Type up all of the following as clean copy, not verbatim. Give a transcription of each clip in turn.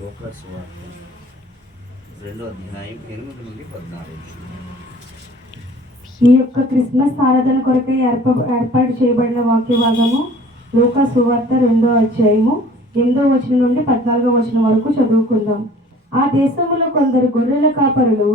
లూకాసు వార్త 2వ అధ్యాయం 8 నుండి 14. ఈ యొక్క క్రిస్మస్ ఆరాధన కొరకై ఏర్పాటు చేయబడిన వాక్య భాగము లూకాసు వార్త 2వ అధ్యాయము 8వ వచనం నుండి 14వ వచనం వరకు చదువుకుందాం. ఆ దేశంలో కొందరు గొర్రెల కాపరులు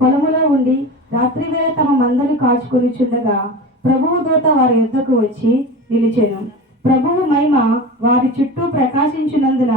పొలములో ఉండి రాత్రి వేళ తమ మందను కాచుకొనిచుండగా ప్రభువు దూత వారి యొద్దకు వచ్చి నిలిచెను. ప్రభువు మహిమ వారి చుట్టూ ప్రకాశించినందున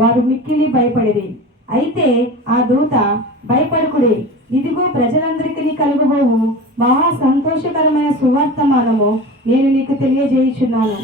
వారు మిక్కిలి భయపడిరి. అయితే ఆ దూత, భయపడకుడి, ఇదిగో ప్రజలందరికీ కలుగబోవు మహా సంతోషకరమైన సువర్తమానము నేను నీకు తెలియజేయుచున్నాను.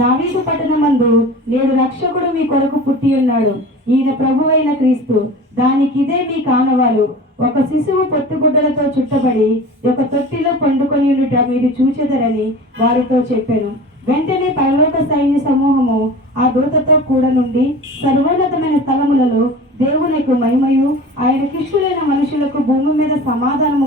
దావీదు పట్టణమందు నేడు రక్షకుడు మీ కొరకు పుట్టి ఉన్నాడు. ఈయన ప్రభువైన క్రీస్తు. దానికి ఇదే మీ కానవాలు. ఒక శిశువు పొత్తుగుడ్డలతో చుట్టబడి ఒక తొట్టిలో పండుకొని ఉండుట మీరు చూచెదరని వారితో చెప్పాను. వెంటనే పరలోక సైన్య సమూహము ఆ దూతతో కూడా నుండి సర్వోన్నతమైన స్థలములలో దేవునికి మహిమయు ఆయన కిష్టులైన మనుషులకు భూమి మీద సమాధానము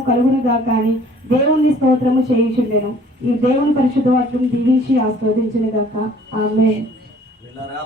కలుగునుగా కానీ దేవుని స్తోత్రము చేయుచుండెను. ఈ దేవుని పరిశుద్ధ వాక్యం దీవించి ఆస్వాదించును గాక. ఆమేన్.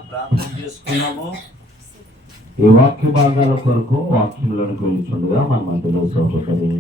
ప్రార్థన చేసుకున్నాము. ఈ వాక్య భాగాల కొరకు వాక్యంలోనికి వెళ్ళుచుండగా మన మధ్యలో సహోదరి